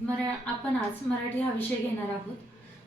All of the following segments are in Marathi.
आपण आज मराठी हा विषय घेणार आहोत.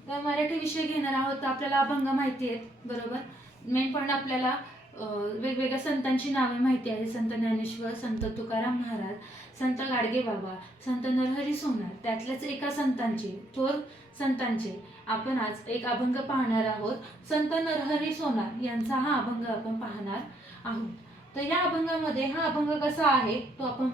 तर मराठी विषय घेणार आहोत तर आपल्याला अभंग माहिती आहेत, बरोबर. मेन पण आपल्याला वेगवेगळ्या संतांची नावे माहिती आहे. संत ज्ञानेश्वर, संत तुकाराम महाराज, संत गाडगे बाबा, संत नरहरी सोनार, त्यातल्याच एका संतांचे, थोर संतांचे आपण आज एक अभंग पाहणार आहोत. संत नरहरी सोनार यांचा हा अभंग आपण पाहणार आहोत. तर या अभंगामध्ये हा अभंग कसा आहे तो आपण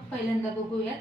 पहिल्यांदा बघूयात.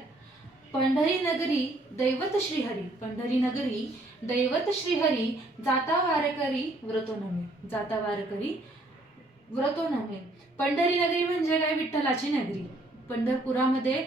पंढरी नगरी दैवत श्रीहरी, पंढरी नगरी दैवत श्रीहरी, जाता वारकरी व्रतो नमे, जाता वारकरी व्रतो नमे. पंढरी नगरी म्हणजे काय? विठ्ठलाची नगरी. पंढरपुरामध्ये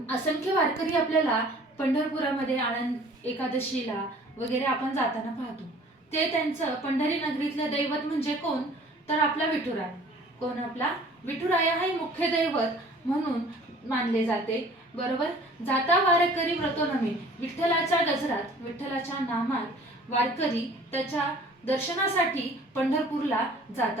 असंख्य वारकरी आपल्याला पंढरपुरामध्ये आनंद एकादशीला वगैरे आपण जाताना पाहतो. ते त्यांचं पंढरी नगरीतलं दैवत म्हणजे कोण? तर आपला विठुराय. कोण? आपला विठुराया हे मुख्य दैवत म्हणून मानले जाते, बरोबर. जाता वारकरी व्रतो नमे, विठ्ठलाच्या गजरात, विठ्ठलाच्या नामात वारकरी त्याच्या दर्शनासाठी पंढरपूरला जात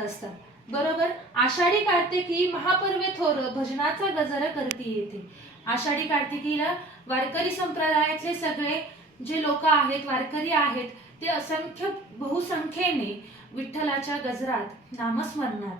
असतात, बरोबर. आषाढी कार्तिकी महापर्वे थोर, भजनाचा गजर करती येते. आषाढी कार्तिकीला वारकरी संप्रदायातले सगळे जे लोक आहेत, वारकरी आहेत, ते असंख्य बहुसंख्येने विठ्ठलाच्या गजरात, नामस्मरणात,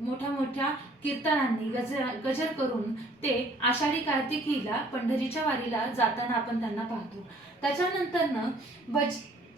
मोठ्या मोठ्या कीर्तनांनी गजर करून ते आषाढी कार्तिकीला पंढरीच्या वारीला जाताना आपण त्यांना पाहतो. त्याच्यानंतर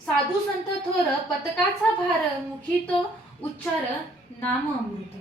साधू संत थोर, पतकाचा भार, मुखी तो उच्चार नाम अमृत.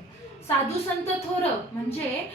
साधू संत थोर म्हणजे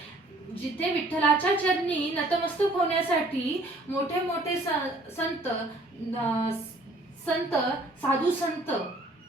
जिथे विठ्ठलाच्या चरणी नतमस्तक होण्यासाठी मोठे मोठे संत साधू संत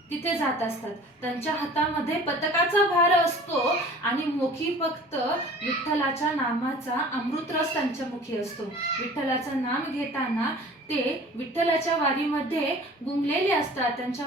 तिथे जात असतात. त्यांच्या हातामध्ये पतकाचा भार असतो आणि मुखी फक्त विठ्ठलाच्या नामाचा अमृतरस त्यांच्या मुखी असतो. विठ्ठलाचं नाम घेताना ते विठ्ठलाच्या वारीमध्ये गुंगलेले असतात. त्यांच्या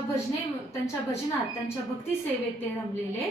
भजनात, त्यांच्या भक्ती सेवेत ते रमलेले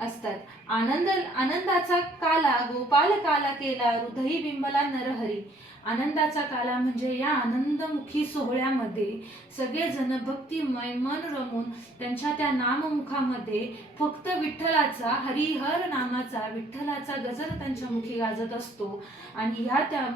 असतात. आनंदाचा काला गोपाल काला केला, हृदयी बिंबला नरहरी. आनंदाचा काला म्हणजे या आनंदमुखी सोहळ्यामध्ये सगळेजण भक्तिमय मन रमून त्यांच्या त्या नाममुखामध्ये फक्त विठ्ठलाचा, हरिहर नामाचा, विठ्ठलाचा गजर त्यांच्या मुखी गाजत असतो. आणि ह्या त्या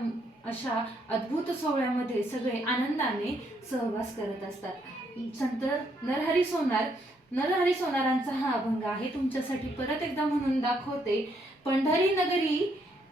अशा अद्भुत सोहळ्यामध्ये सगळे आनंदाने सहवास करत असतात. संत नरहरी सोनारांचा हा अभंग आहे. तुमच्यासाठी परत एकदा म्हणून दाखवते. पंढरी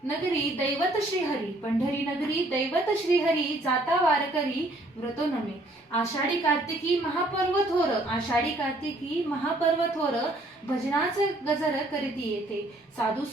नगरी दैवत श्रीहरी, पंढरी नगरी दैवत श्रीहरी, जाता वारकरी व्रतो नमे. आषाढी कार्तिकी महापर्व थोर, आषाढी कार्तिकी महापर्व थोर, भजनाचे गजर करीती येते. साधू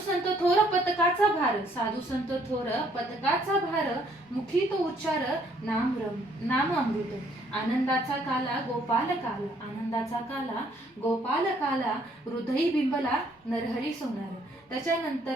संत थोर पतकाचा भार, साधू संत थोर पतकाचा भार, मुखी तो उच्चार नाम अमृत. आनंदाचा काला गोपाल काला, आनंदाचा काला गोपाल काला, हृदयी बिंबला नरहरी सोनार. त्याच्यानंतर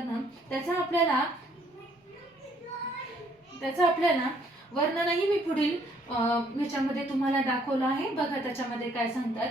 त्याचा आपल्याला वर्णनही मी पुढील ह्याच्यामध्ये तुम्हाला दाखवलं आहे. बघा त्याच्यामध्ये काय सांगतात.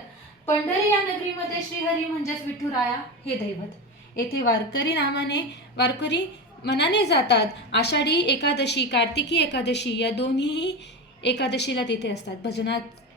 पंढरी या नगरीमध्ये श्रीहरी म्हणजेच विठुराया हे दैवत. येथे वारकरी मनाने जातात. आषाढी एकादशी, कार्तिकी एकादशी या दोन्ही एकादशीला तिथे असतात.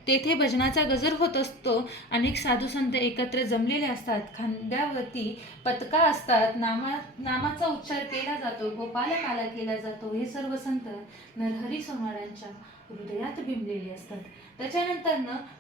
तेथे भजनाचा गजर होत असतो. अनेक साधू संत एकत्र जमलेले असतात. खांद्यावरती पतका असतात. नामाचा उच्चार केला जातो, गोपाल काला केला जातो. हे सर्व संत नरहरी सोनारांच्या हृदयात बिंबलेले असतात. त्याच्यानंतर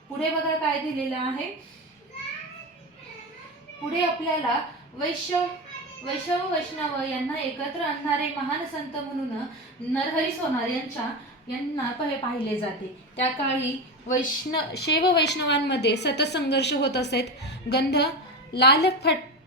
पुढे बघा काय दिलेलं आहे. पुढे आपल्याला वैष्णव यांना एकत्र आणणारे महान संत म्हणून नरहरी सोनार यांना पाहिले जाते. त्या काळी शैव वैष्णवांमध्ये सतसंघर्ष होत असेत. गंध, लाल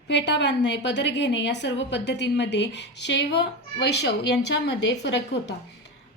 फेटा बांधणे, पदर घेणे या सर्व पद्धतींमध्ये शैव वैष्णव यांच्यामध्ये फरक होता.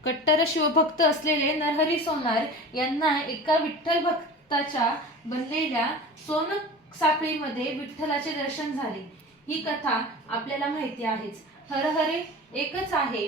कट्टर शिवभक्त असलेले नरहरी सोनार यांना एका विठ्ठल भक्ताच्या बनलेल्या सोन साखळीमध्ये विठ्ठलाचे दर्शन झाले. ही कथा आपल्याला माहिती आहेच. हर हरे एकच आहे,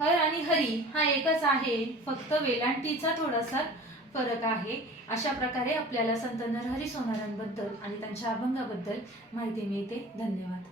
हर आणि हरी हा एकच आहे, फक्त वेलांटीचा थोडासा फरक आहे. अशा प्रकारे आपल्याला संत नरहरी सोनारांबद्दल आणि त्यांच्या अभंगाबद्दल माहिती मिळते. धन्यवाद.